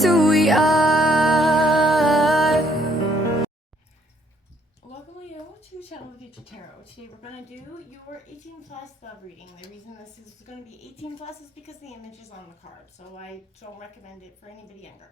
just who we are. Welcome, Leo, to Channel of the Future Tarot. Today we're going to do your 18 plus love reading. The reason this is going to be 18 plus is because the image is on the card, so I don't recommend it for anybody younger.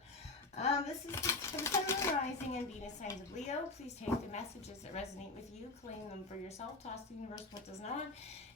This is for the Sun, Moon, Rising, and Venus signs of Leo. Please take the messages that resonate with you, claim them for yourself, toss the universe what does not.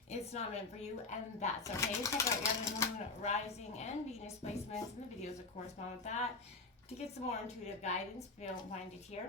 It's not meant for you, and that's okay. Check out your Moon, Rising, and Venus placements and the videos that correspond with that to get some more intuitive guidance if you don't find it here.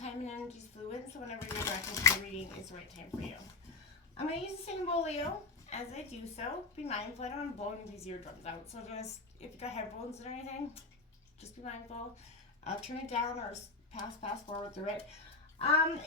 Time and energy is fluid, so whenever you're directed to the reading, it's the right time for you. I'm going to use the same bowl, Leo. As I do so, be mindful. I don't want to blow any of these eardrums out, so just, if you got headphones or anything, just be mindful. Turn it down or pass forward through it. And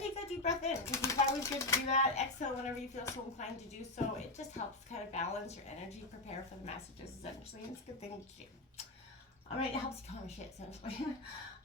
take that deep breath in, because it's always good to do that. Exhale whenever you feel so inclined to do so. It just helps kind of balance your energy, prepare for the messages, essentially. It's a good thing to do. Alright, it helps you calm your shit, essentially.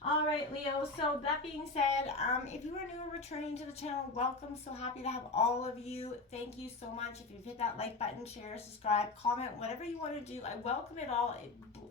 Alright, Leo, so that being said, if you are new or returning to the channel, welcome. So happy to have all of you. Thank you so much. If you've hit that like button, share, subscribe, comment, whatever you want to do, I welcome it all.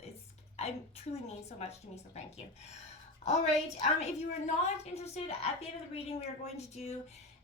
It truly means so much to me, so thank you. Alright, if you are not interested, at the end of the reading, we are going to do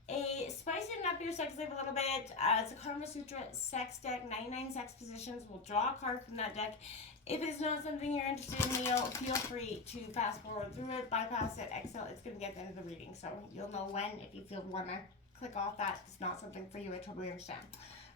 a spicing up your sex life a little bit. It's a Karma Sutra sex deck, 99 sex positions. We'll draw a card from that deck. If it's not something you're interested in, Leo, feel free to fast forward through it, bypass it, exhale. It's going to be at the end of the reading, so you'll know when. If you want to click off that, it's not something for you. I totally understand.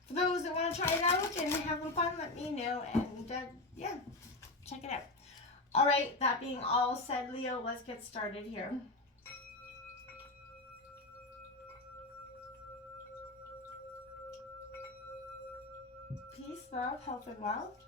For those that want to try it out and have fun, let me know, and yeah, check it out. All right, that being all said, Leo, let's get started here. Peace, love, health, and wealth.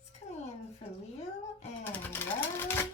It's coming in for Leo and love.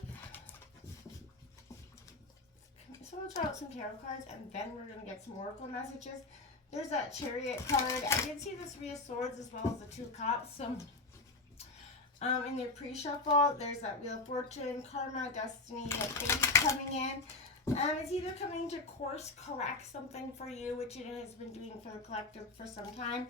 So we'll try out some tarot cards, and then we're going to get some oracle messages. There's that Chariot card. I did see the Three of Swords as well as the Two of Cups. So in their pre-shuffle, there's that Wheel of Fortune, Karma, Destiny, and Fate coming in. It's either coming to course correct something for you, which it has been doing for the collective for some time.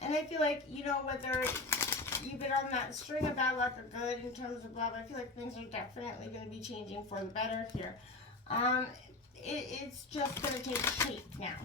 And I feel like, you know, whether you've been on that string of bad luck or good in terms of love, I feel like things are definitely going to be changing for the better here. It's just going to take shape now.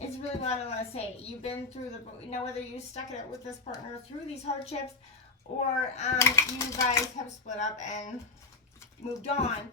It's really what I want to say. You've been through whether you stuck it out with this partner through these hardships, or you guys have split up and moved on.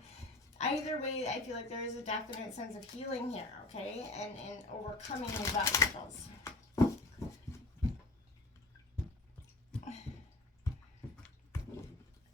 Either way, I feel like there is a definite sense of healing here, okay? And overcoming these obstacles.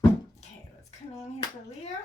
Okay, let's come in here for Leo.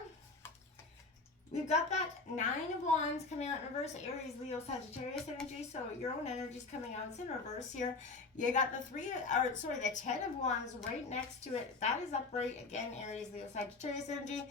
We've got that Nine of Wands coming out in reverse, Aries, Leo, Sagittarius energy. So your own energy is coming out. It's in reverse here. You got the the 10 of Wands right next to it. That is upright. Again, Aries, Leo, Sagittarius energy.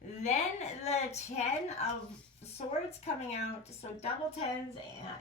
Then the 10 of Swords coming out. So double tens,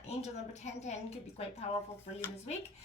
angel number 1010 could be quite powerful for you this week.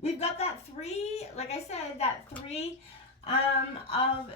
We've got that 3, like I said, that 3 of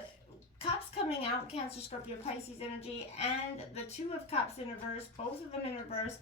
Cups coming out, Cancer, Scorpio, Pisces energy, and the 2 of Cups in reverse, both of them in reverse,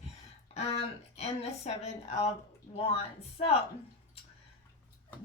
and the 7 of Wands. So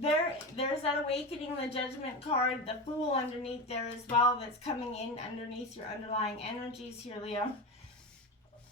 there's that Awakening, the Judgment card, the Fool underneath there as well, that's coming in underneath your underlying energies here, Leo.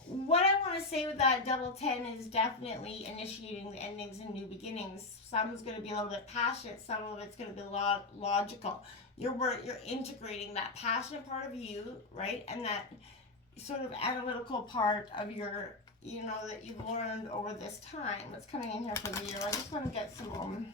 What I want to say with that double 10 is definitely initiating the endings and new beginnings. Some's going to be a little bit passionate, some of it's going to be logical. You're integrating that passionate part of you, right? And that sort of analytical part of your, that you've learned over this time. That's coming in here for the year. I just want to get some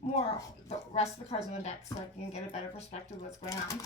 more, the rest of the cards on the deck so I can get a better perspective of what's going on.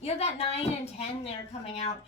You have that 9 and 10 there coming out.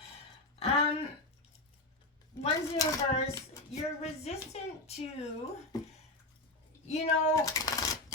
One's in reverse. You're resistant to,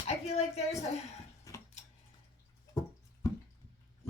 I feel like there's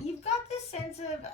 you've got this sense of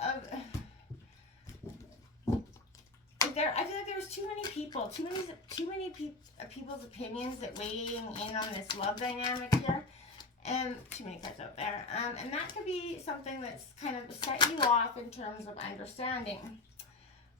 there. I feel like there's too many people, too many people's opinions that weighing in on this love dynamic here, and too many cards out there. And that could be something that's kind of set you off in terms of understanding.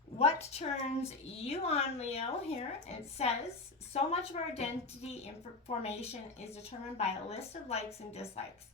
What turns you on, Leo, here? It says, so much of our identity formation is determined by a list of likes and dislikes.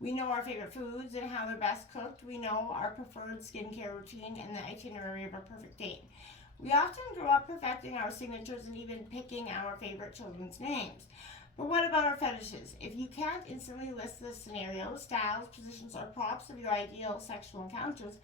We know our favorite foods and how they're best cooked. We know our preferred skincare routine and the itinerary of our perfect date. We often grow up perfecting our signatures and even picking our favorite children's names. But what about our fetishes? If you can't instantly list the scenarios, styles, positions, or props of your ideal sexual encounters,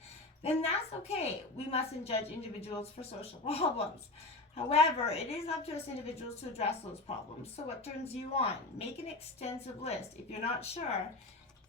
then that's okay. We mustn't judge individuals for social problems. However, it is up to us individuals to address those problems. So what turns you on? Make an extensive list. If you're not sure,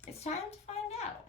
it's time to find out.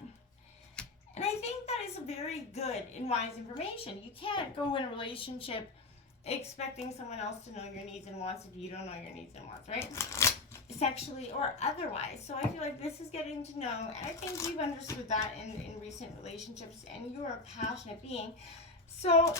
And I think that is very good and wise information. You can't go in a relationship expecting someone else to know your needs and wants if you don't know your needs and wants, right? Sexually or otherwise. So I feel like this is getting to know, and I think you've understood that in recent relationships, and you're a passionate being. So,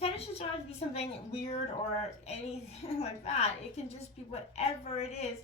fetishes don't have to be something weird or anything like that. It can just be whatever it is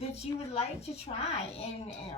that you would like to try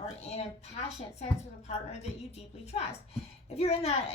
or in a passionate sense with a partner that you deeply trust. If you're in that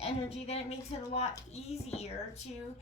energy, then it makes it a lot easier to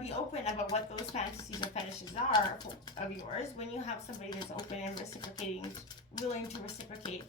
be open about what those fantasies or fetishes are of yours when you have somebody that's open and reciprocating, willing to reciprocate,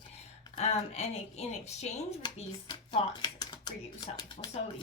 and in exchange with these thoughts for yourself. So,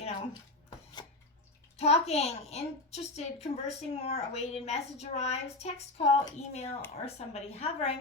talking, interested, conversing more, awaited message arrives, text, call, email, or somebody hovering.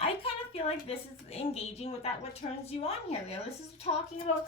I kind of feel like this is engaging with that, what turns you on here, Leo. This is talking about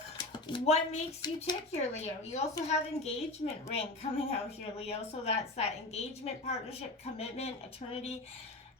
what makes you tick here, Leo. You also have engagement ring coming out here, Leo. So that's that engagement, partnership, commitment, eternity.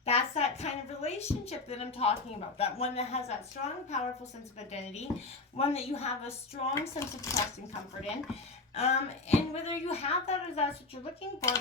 That's that kind of relationship that I'm talking about. That one that has that strong, powerful sense of identity. One that you have a strong sense of trust and comfort in. And whether you have that or that's what you're looking for,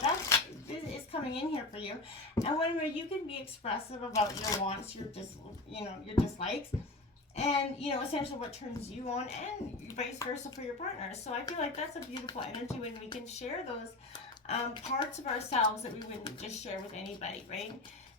this is coming in here for you. And one where you can be expressive about your wants, your dislikes, and essentially what turns you on, and vice versa for your partner. So I feel like that's a beautiful energy when we can share those parts of ourselves that we wouldn't just share with anybody, right?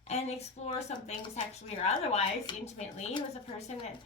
And explore something sexually or otherwise intimately with a person that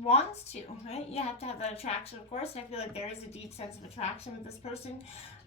wants to, right? You have to have that attraction, of course. I feel like there is a deep sense of attraction with this person.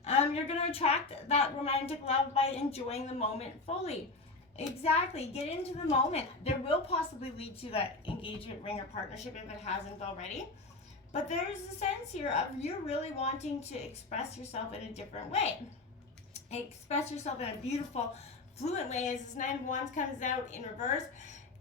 You're going to attract that romantic love by enjoying the moment fully. Exactly. Get into the moment. There will possibly lead to that engagement ring or partnership if it hasn't already. But there's a sense here of you really wanting to express yourself in a different way. Express yourself in a beautiful, fluent way. As this Nine of Wands comes out in reverse,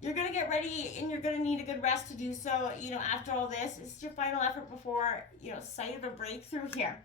you're going to get ready and you're going to need a good rest to do so. After all this, it's your final effort before, sight of a breakthrough here.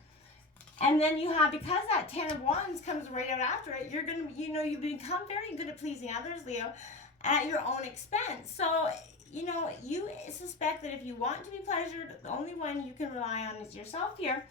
And then you have, because that 10 of Wands comes right out after it, you're going to, you become very good at pleasing others, Leo, at your own expense. So, you suspect that if you want to be pleasured, the only one you can rely on is yourself here.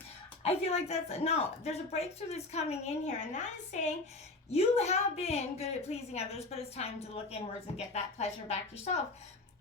I feel like there's a breakthrough that's coming in here, and that is saying you have been good at pleasing others, but it's time to look inwards and get that pleasure back yourself.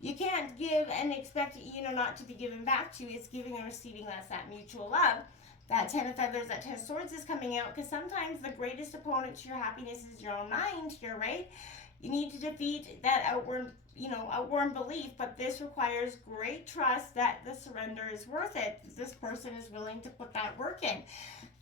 You can't give and expect, not to be given back to you. It's giving and receiving. That's that mutual love. That 10 of Feathers, that 10 of Swords is coming out, because sometimes the greatest opponent to your happiness is your own mind here, right? You need to defeat that outworn belief, but this requires great trust that the surrender is worth it. This person is willing to put that work in,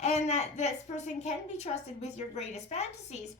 and that this person can be trusted with your greatest fantasies.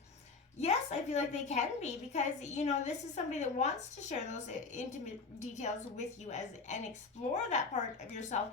Yes, I feel like they can be, because, this is somebody that wants to share those intimate details with you and explore that part of yourself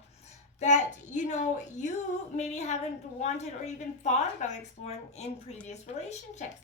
that, you maybe haven't wanted or even thought about exploring in previous relationships.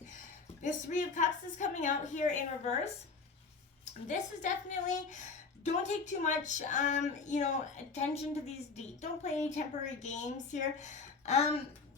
This Three of Cups is coming out here in reverse. This is definitely, don't take too much, attention to these don't play any temporary games here.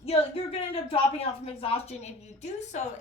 You're going to end up dropping out from exhaustion if you do so.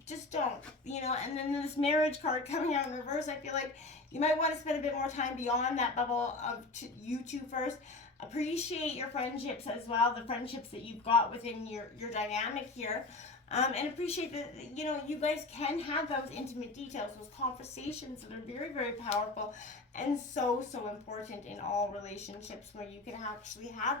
Just don't, and then this Marriage card coming out in reverse, I feel like you might want to spend a bit more time beyond that bubble of you two first. Appreciate your friendships as well, the friendships that you've got within your dynamic here. And appreciate that, you guys can have those intimate details, those conversations that are very, very powerful and so, so important in all relationships, where you can actually have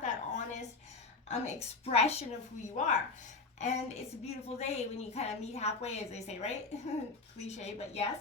that honest expression of who you are. And it's a beautiful day when you kind of meet halfway, as they say, right? Cliche, but yes.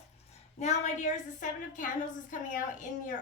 Now, my dears, the Seven of Candles is coming out in your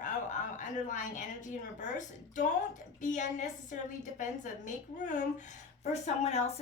underlying energy in reverse. Don't be unnecessarily defensive. Make room for someone else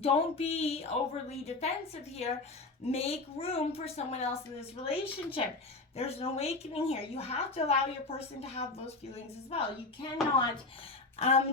don't be overly defensive here. Make room for someone else in this relationship. There's an awakening here. You have to allow your person to have those feelings as well. You cannot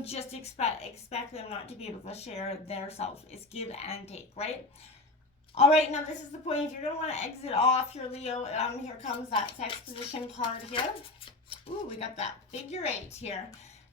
just expect them not to be able to share their self. It's give and take, right? All right, now this is the point. If you're going to want to exit off your Leo, here comes that sex position card here. Ooh, we got that figure 8 here.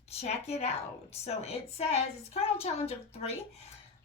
Check it out. So it says, it's cardinal challenge of 3.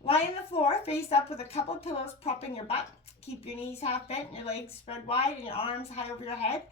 Lie on the floor, face up with a couple of pillows propping your butt. Keep your knees half bent, your legs spread wide, and your arms high over your head,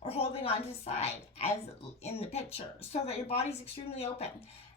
or holding on to the side, as in the picture, so that your body's extremely open.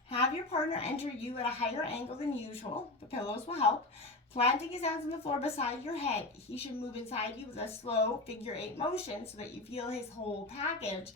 Have your partner enter you at a higher angle than usual. The pillows will help. Planting his hands on the floor beside your head, he should move inside you with a slow figure 8 motion so that you feel his whole package.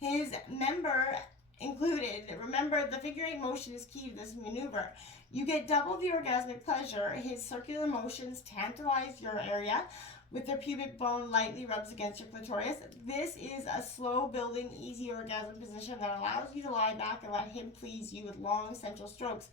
His member included. Remember, the figure 8 motion is key to this maneuver. You get double the orgasmic pleasure. His circular motions tantalize your area with their pubic bone lightly rubs against your clitoris. This is a slow building, easy orgasm position that allows you to lie back and let him please you with long central strokes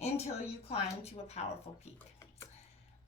until you climb to a powerful peak.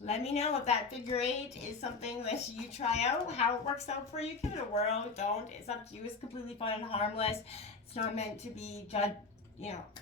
Let me know if that figure 8 is something that you try out, how it works out for you. Give it a whirl. Don't. It's up to you. It's completely fun and harmless. It's not meant to be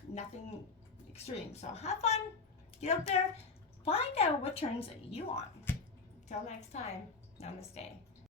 nothing extreme. So have fun. Get out there. Find out what turns you on. Till next time. Namaste.